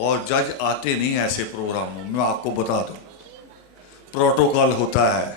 और जज आते नहीं ऐसे प्रोग्रामों में, आपको बता दूं, प्रोटोकॉल होता है,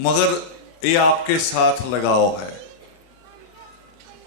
मगर ये आपके साथ लगाव है,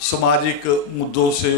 सामाजिक मुद्दों से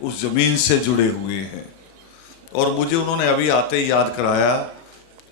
उस ज़मीन से जुड़े हुए हैं। और मुझे उन्होंने अभी आते ही याद कराया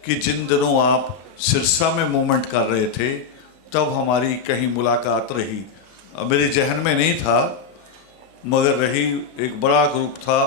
कि जिन दिनों आप सिरसा में मूवमेंट कर रहे थे तब हमारी कहीं मुलाकात रही, मेरे जहन में नहीं था मगर रही। एक बड़ा ग्रुप था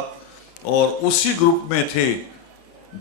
और उसी ग्रुप में थे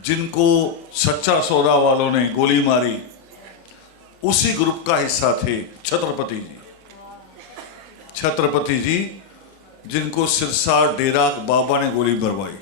जिनको सच्चा सौदा वालों ने गोली मारी, उसी ग्रुप का हिस्सा थे छत्रपति जी। छत्रपति जी जिनको सिरसा डेरा बाबा ने गोली मरवाई।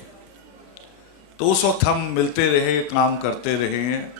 तो उस वक्त हम मिलते रहे, काम करते रहे हैं।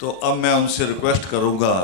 तो अब मैं उनसे रिक्वेस्ट करूंगा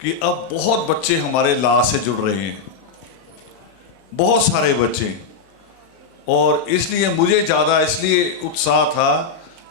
कि अब बहुत बच्चे हमारे लॉ से जुड़ रहे हैं, बहुत सारे बच्चे, और इसलिए मुझे ज़्यादा इसलिए उत्साह था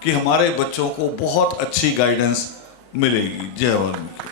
कि हमारे बच्चों को बहुत अच्छी गाइडेंस मिलेगी। जय वाल्मीकि।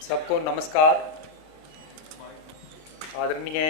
सबको नमस्कार। आदरणीय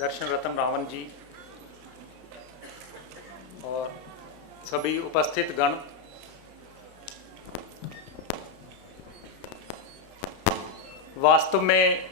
दर्शन रत्न रावण जी और सभी उपस्थित गण, वास्तव में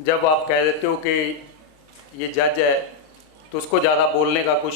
जब आप कह देते हो कि ये जज है तो उसको ज़्यादा बोलने का कुछ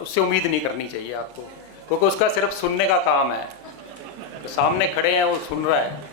उससे उम्मीद नहीं करनी चाहिए आपको, क्योंकि उसका सिर्फ सुनने का काम है। तो सामने खड़े हैं, वो सुन रहा है,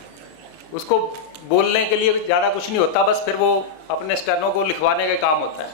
उसको बोलने के लिए ज़्यादा कुछ नहीं होता, बस फिर वो अपने स्टेनो को लिखवाने का काम होता है।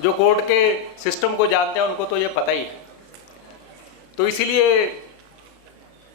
जो कोर्ट के सिस्टम को जानते हैं उनको तो ये पता ही है। तो इसीलिए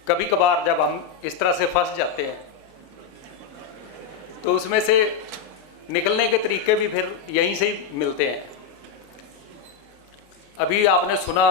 कभी कभार जब हम इस तरह से फंस जाते हैं तो उसमें से निकलने के तरीके भी फिर यहीं से ही मिलते हैं। अभी आपने सुना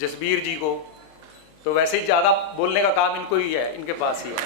जसबीर जी को, तो वैसे ही ज़्यादा बोलने का काम इनको ही है, इनके पास ही है।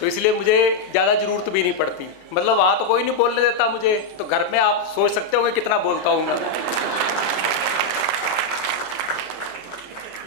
तो इसलिए मुझे ज़्यादा ज़रूरत भी नहीं पड़ती, मतलब वहाँ तो कोई नहीं बोलने देता मुझे, तो घर में आप सोच सकते होंगे कितना बोलता हूँ मैं।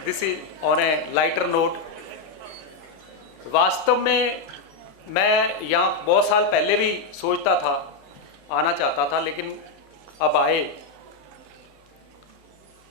This is on A lighter note. वास्तव में मैं यहाँ बहुत साल पहले भी सोचता था, आना चाहता था, लेकिन अब आए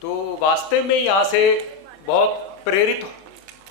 तो वास्तव में यहाँ से बहुत प्रेरित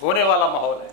होने वाला माहौल है।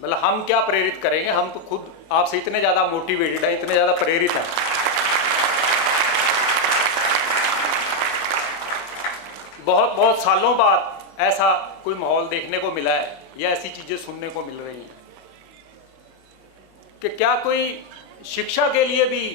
मतलब हम क्या प्रेरित करेंगे, हम तो खुद आपसे इतने ज़्यादा मोटिवेटेड हैं, इतने ज़्यादा प्रेरित हैं। बहुत बहुत सालों बाद ऐसा कोई माहौल देखने को मिला है या ऐसी चीज़ें सुनने को मिल रही हैं कि क्या कोई शिक्षा के लिए भी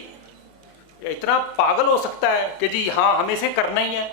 इतना पागल हो सकता है कि जी हाँ हमें इसे करना ही है।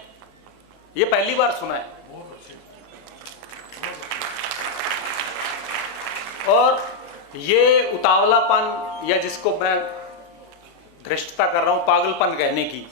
ये पहली बार सुना है। और ये उतावलापन, या जिसको मैं धृष्टता कर रहा हूं पागलपन कहने की,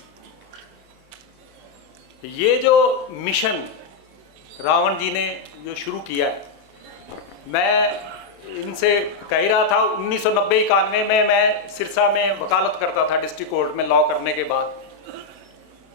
ये जो मिशन रावण जी ने जो शुरू किया है, मैं इनसे कह ही रहा था 1990-91 में मैं सिरसा में वकालत करता था डिस्ट्रिक्ट कोर्ट में लॉ करने के बाद।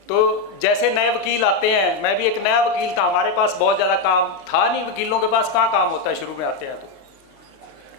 तो जैसे नए वकील आते हैं, मैं भी एक नया वकील था, हमारे पास बहुत ज़्यादा काम था नहीं, वकीलों के पास कहाँ काम होता है शुरू में आते हैं, तो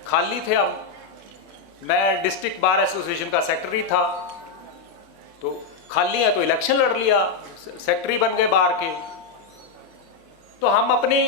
खाली थे हम। मैं डिस्ट्रिक्ट बार एसोसिएशन का सेक्रेटरी था, तो खाली है तो इलेक्शन लड़ लिया, सेक्रेटरी बन गए बार के। तो हम अपनी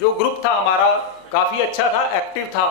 जो ग्रुप था हमारा काफ़ी अच्छा था, एक्टिव था,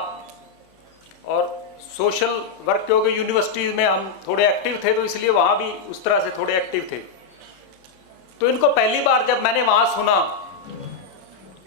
और सोशल वर्क क्योंकि यूनिवर्सिटीज़ में हम थोड़े एक्टिव थे तो इसलिए वहाँ भी उस तरह से थोड़े एक्टिव थे। तो इनको पहली बार जब मैंने वहाँ सुना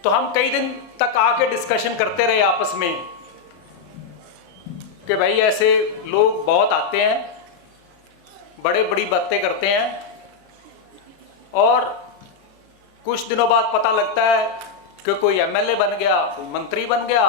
तो हम कई दिन तक आके डिस्कशन करते रहे आपस में कि भाई ऐसे लोग बहुत आते हैं, बड़े बड़ी बातें करते हैं, और कुछ दिनों बाद पता लगता है कि कोई एमएलए बन गया, कोई मंत्री बन गया,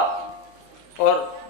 और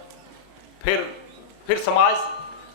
फिर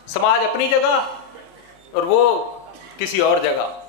समाज अपनी जगह और वो किसी और जगह।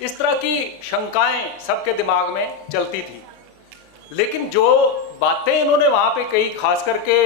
इस तरह की शंकाएं सबके दिमाग में चलती थी। लेकिन जो बातें इन्होंने वहाँ पे कही, खास करके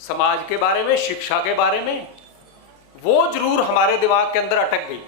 समाज के बारे में, शिक्षा के बारे में, वो जरूर हमारे दिमाग के अंदर अटक गई।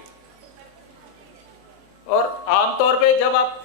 और आमतौर पे जब आप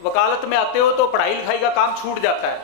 वकालत में आते हो तो पढ़ाई लिखाई का काम छूट जाता है,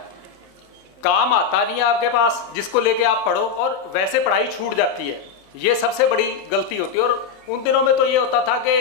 काम आता नहीं है आपके पास जिसको लेके आप पढ़ो, और वैसे पढ़ाई छूट जाती है। ये सबसे बड़ी गलती होती है। और उन दिनों में तो ये होता था कि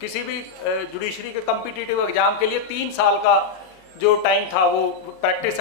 किसी भी जुडिशरी के कॉम्पिटिटिव एग्जाम के लिए 3 साल का जो टाइम था वो प्रैक्टिस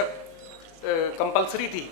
कंपलसरी थी,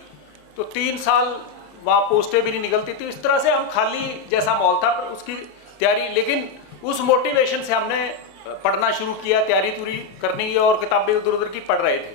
तो 3 साल वहाँ पोस्टें भी नहीं निकलती थी। इस तरह से हम खाली जैसा माहौल था पर उसकी तैयारी, लेकिन उस मोटिवेशन से हमने पढ़ना शुरू किया, तैयारी पूरी करनी है और किताबें उधर उधर की पढ़ रहे थे।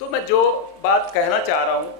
तो मैं जो बात कहना चाह रहा हूँ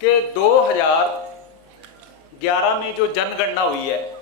कि 2011 में जो जनगणना हुई है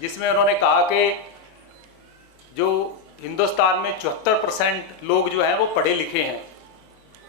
जिसमें उन्होंने कहा कि जो हिंदुस्तान में 74% लोग जो हैं वो पढ़े लिखे हैं।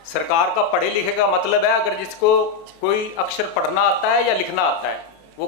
सरकार का पढ़े लिखे का मतलब है अगर जिसको कोई अक्षर पढ़ना आता है या लिखना आता है, वो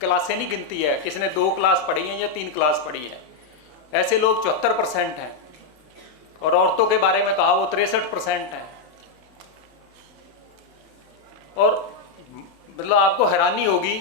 क्लासें नहीं गिनती है, किसने 2 क्लास पढ़ी हैं या 3 क्लास पढ़ी है, ऐसे लोग 74% हैं। और औरतों के बारे में कहा वो 63% हैं। और मतलब आपको हैरानी होगी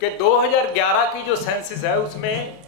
कि 2011 की जो सेंसस है उसमें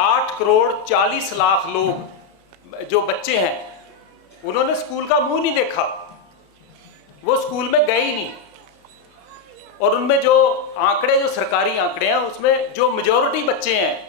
8 करोड़ 40 लाख लोग जो बच्चे हैं उन्होंने स्कूल का मुंह नहीं देखा, वो स्कूल में गए ही नहीं। और उनमें जो आंकड़े, जो सरकारी आंकड़े हैं, उसमें जो मेजॉरिटी बच्चे हैं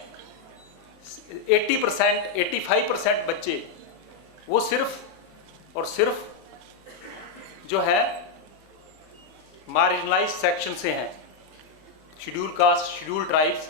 80%, 85% बच्चे वो सिर्फ और सिर्फ जो है मार्जिनलाइज सेक्शन से हैं, शेड्यूल कास्ट, शेड्यूल ट्राइब्स,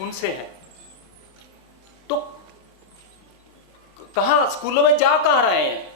उनसे हैं। तो कहाँ स्कूलों में जा कहाँ रहे हैं?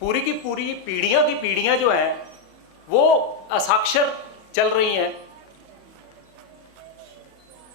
पूरी की पूरी पीढ़ियां की पीढ़ियां जो हैं वो असाक्षर चल रही हैं।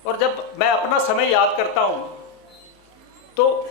और जब मैं अपना समय याद करता हूं तो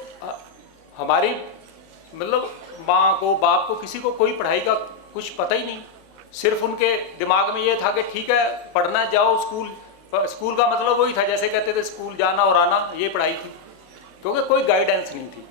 हमारी मतलब माँ को, बाप को, किसी को कोई पढ़ाई का कुछ पता ही नहीं। सिर्फ उनके दिमाग में ये था कि ठीक है पढ़ना जाओ स्कूल। स्कूल का मतलब वही था जैसे कहते थे स्कूल जाना और आना, ये पढ़ाई थी, क्योंकि कोई गाइडेंस नहीं थी।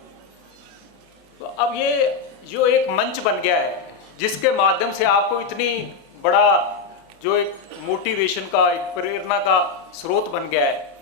तो अब ये जो एक मंच बन गया है जिसके माध्यम से आपको इतनी बड़ा जो एक मोटिवेशन का, एक प्रेरणा का स्रोत बन गया है,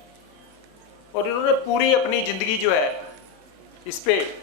और इन्होंने पूरी अपनी जिंदगी जो है इस पे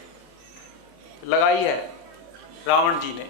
लगाई है रावण जी ने,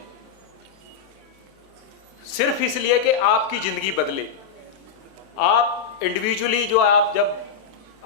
सिर्फ इसलिए कि आपकी जिंदगी बदले। आप इंडिविजुअली जो आप जब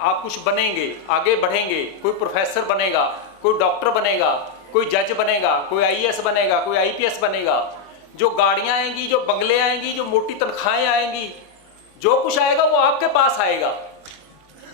आप कुछ बनेंगे, आगे बढ़ेंगे, कोई प्रोफेसर बनेगा, कोई डॉक्टर बनेगा, कोई जज बनेगा, कोई आईएएस बनेगा, कोई आईपीएस बनेगा, जो गाड़ियां आएंगी, जो बंगले आएंगी, जो मोटी तनख्वाहें आएंगी, जो कुछ आएगा वो आपके पास आएगा,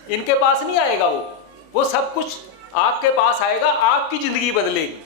इनके पास नहीं आएगा। वो सब कुछ आपके पास आएगा, आपकी जिंदगी बदलेगी।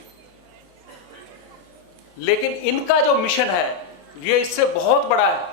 लेकिन इनका जो मिशन है ये इससे बहुत बड़ा है,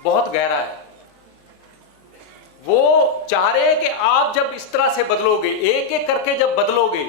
बहुत गहरा है। वो चाह रहे हैं कि आप जब इस तरह से बदलोगे, एक एक करके जब बदलोगे,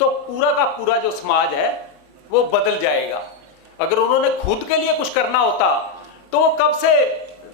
तो पूरा का पूरा जो समाज है वो बदल जाएगा। अगर उन्होंने खुद के लिए कुछ करना होता तो वो कब से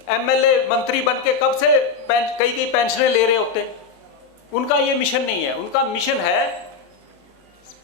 एमएलए, मंत्री बन के कब से कई पेंशनें ले रहे होते। उनका ये मिशन नहीं है। उनका मिशन है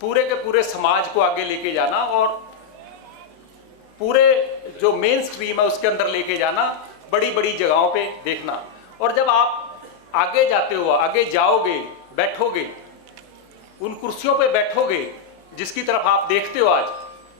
पूरे के पूरे समाज को आगे लेके जाना और पूरे जो मेन स्ट्रीम है उसके अंदर लेके जाना, बड़ी बड़ी जगहों पे देखना। और जब आप आगे जाते हो, आगे जाओगे, बैठोगे, उन कुर्सियों पे बैठोगे जिसकी तरफ आप देखते हो आज,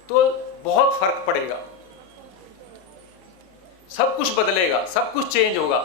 तो बहुत फर्क पड़ेगा, सब कुछ बदलेगा, सब कुछ चेंज होगा।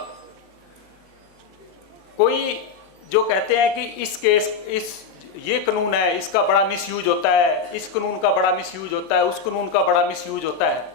कोई जो कहते हैं कि इस केस, ये कानून है, इसका बड़ा मिसयूज होता है, इस कानून का बड़ा मिसयूज होता है, उस कानून का बड़ा मिसयूज होता है।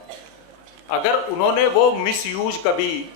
अगर उन्होंने वो मिसयूज कभी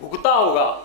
भुगता होगा,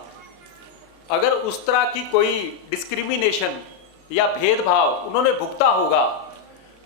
अगर उस तरह की कोई डिस्क्रिमिनेशन या भेदभाव उन्होंने भुगता होगा,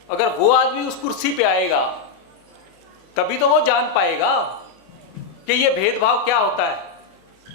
अगर वो आदमी उस कुर्सी पे आएगा तभी तो वो जान पाएगा कि ये भेदभाव क्या होता है।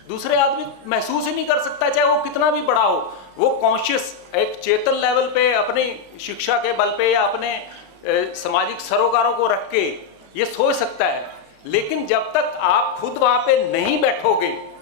दूसरे आदमी महसूस ही नहीं कर सकता, चाहे वो कितना भी बड़ा हो। वो कॉन्शियस, एक चेतन लेवल पे अपनी शिक्षा के बल पे या अपने सामाजिक सरोकारों को रख के ये सोच सकता है। लेकिन जब तक आप खुद वहां पे नहीं बैठोगे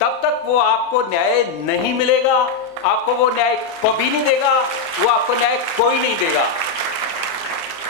तब तक वो आपको न्याय नहीं मिलेगा, आपको वो न्याय कभी नहीं देगा, वो आपको न्याय कोई नहीं देगा।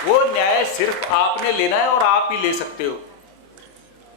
वो न्याय सिर्फ आपने लेना है और आप ही ले सकते हो।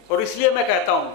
और इसलिए मैं कहता हूं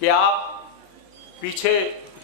कि आप पीछे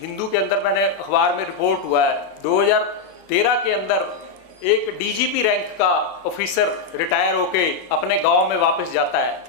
हिंदू के अंदर मैंने अखबार में रिपोर्ट हुआ है 2013 के अंदर एक डीजीपी रैंक का ऑफिसर रिटायर होके अपने गांव में वापस जाता है,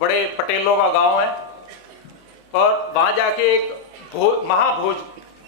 बड़े पटेलों का गांव है, और वहां जाके एक महाभोज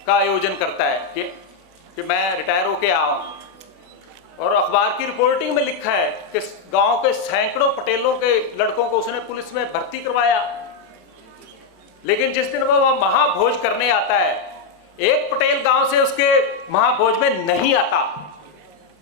का आयोजन करता है कि मैं रिटायर होके आऊं, और अखबार की रिपोर्टिंग में लिखा है कि गांव के सैकड़ों पटेलों के लड़कों को उसने पुलिस में भर्ती करवाया। लेकिन जिस दिन वो महाभोज करने आता है, एक पटेल गांव से उसके महाभोज में नहीं आता।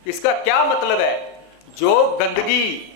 इसका क्या मतलब है? जो गंदगी,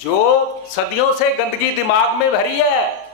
जो सदियों से गंदगी दिमाग में भरी है,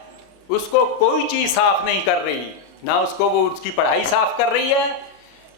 उसको कोई चीज साफ नहीं कर रही। ना उसको वो उसकी पढ़ाई साफ कर रही है,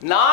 ना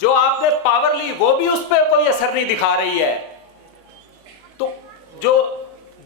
जो आपने पावर ली वो भी उस पर कोई असर नहीं दिखा रही है। तो जो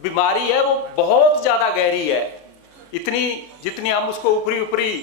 बीमारी है वो बहुत ज्यादा गहरी है। इतनी जितनी हम उसको ऊपरी ऊपरी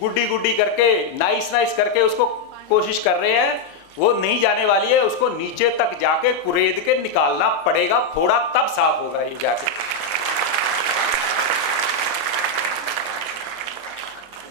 गुड्डी गुड्डी करके नाइस नाइस करके उसको कोशिश कर रहे हैं, वो नहीं जाने वाली है। उसको नीचे तक जाके कुरेद के निकालना पड़ेगा, फोड़ा तब साफ होगा ये जाके।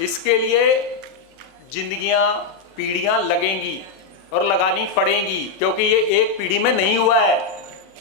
इसके लिए जिंदगियां, पीढ़ियां लगेंगी और लगानी पड़ेंगी, क्योंकि ये एक पीढ़ी में नहीं हुआ है।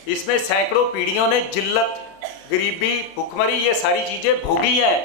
इसमें सैकड़ों पीढ़ियों ने जिल्लत, गरीबी, भुखमरी, ये सारी चीजें भोगी हैं।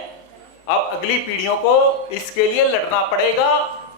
अब अगली पीढ़ियों को इसके लिए लड़ना पड़ेगा,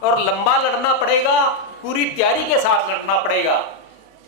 और लंबा लड़ना पड़ेगा, पूरी तैयारी के साथ लड़ना पड़ेगा।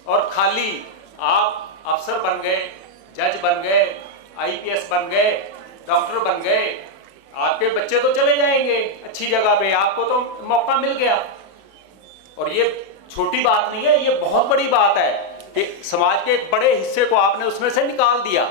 और खाली आप अफसर बन गए, जज बन गए, आईपीएस बन गए, डॉक्टर बन गए, आपके बच्चे तो चले जाएंगे अच्छी जगह पे, आपको तो मौका मिल गया। और ये छोटी बात नहीं है, ये बहुत बड़ी बात है कि समाज के एक बड़े हिस्से को आपने उसमें से निकाल दिया।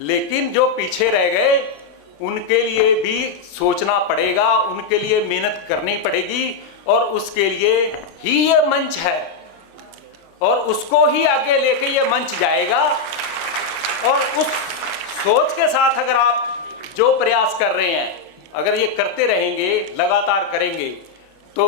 लेकिन जो पीछे रह गए उनके लिए भी सोचना पड़ेगा, उनके लिए मेहनत करनी पड़ेगी, और उसके लिए ही ये मंच है, और उसको ही आगे लेके ये मंच जाएगा। और उस सोच के साथ अगर आप जो प्रयास कर रहे हैं, अगर ये करते रहेंगे, लगातार करेंगे, तो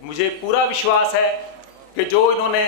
मुझे पूरा विश्वास है कि जो इन्होंने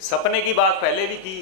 सपने की बात पहले भी की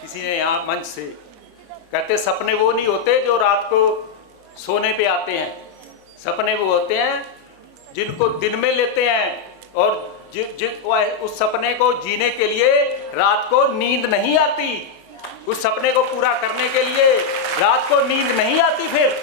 किसी ने यहाँ मंच से, कहते सपने वो नहीं होते जो रात को सोने पे आते हैं, सपने वो होते हैं जिनको दिन में लेते हैं, और उस सपने को जीने के लिए रात को नींद नहीं आती, उस सपने को पूरा करने के लिए रात को नींद नहीं आती। फिर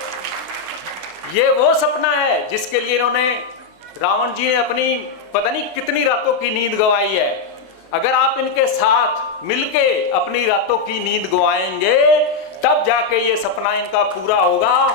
ये वो सपना है जिसके लिए इन्होंने, रावण जी ने अपनी पता नहीं कितनी रातों की नींद गंवाई है। अगर आप इनके साथ मिलके अपनी रातों की नींद गंवाएंगे, तब जाके ये सपना इनका पूरा होगा,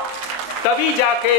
तभी जाके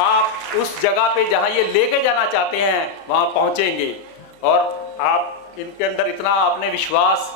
आप उस जगह पे जहां ये लेके जाना चाहते हैं वहां पहुंचेंगे। और आप इनके अंदर इतना आपने विश्वास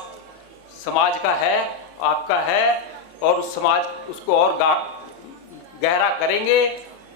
समाज का है, आपका है, और उस समाज उसको और गहरा करेंगे।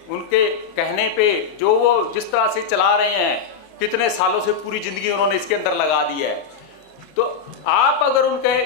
उनके कहने पे जो वो जिस तरह से चला रहे हैं, कितने सालों से पूरी जिंदगी उन्होंने इसके अंदर लगा दी है, तो आप अगर उनके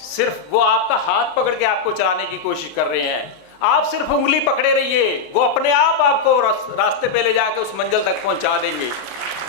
सिर्फ वो आपका हाथ पकड़ के आपको चलाने की कोशिश कर रहे हैं, आप सिर्फ उंगली पकड़े रहिए, वो अपने आप आपको रास्ते पे ले जाके उस मंजिल तक पहुंचा देंगे।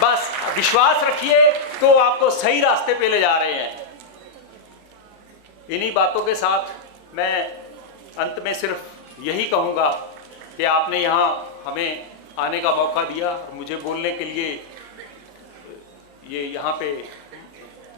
बस विश्वास रखिए तो आपको सही रास्ते पे ले जा रहे हैं। इन्हीं बातों के साथ मैं अंत में सिर्फ यही कहूँगा कि आपने यहाँ हमें आने का मौका दिया, मुझे बोलने के लिए ये यहाँ पे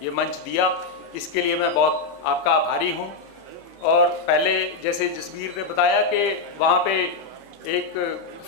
ये मंच दिया, इसके लिए मैं बहुत आपका आभारी हूँ। और पहले जैसे जसबीर ने बताया कि वहाँ पे एक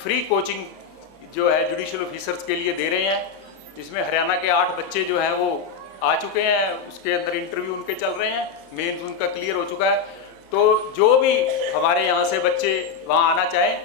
फ्री कोचिंग जो है जुडिशल ऑफिसर्स के लिए दे रहे हैं, जिसमें हरियाणा के 8 बच्चे जो हैं वो आ चुके हैं, उसके अंदर इंटरव्यू उनके चल रहे हैं, मेंस उनका क्लियर हो चुका है। तो जो भी हमारे यहाँ से बच्चे वहाँ आना चाहें,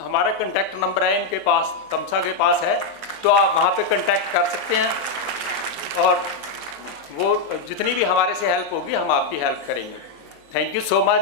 हमारा कंटैक्ट नंबर है इनके पास, तमसा के पास है, तो आप वहाँ पे कंटैक्ट कर सकते हैं, और वो जितनी भी हमारे से हेल्प होगी हम आपकी हेल्प करेंगे। Thank you so much.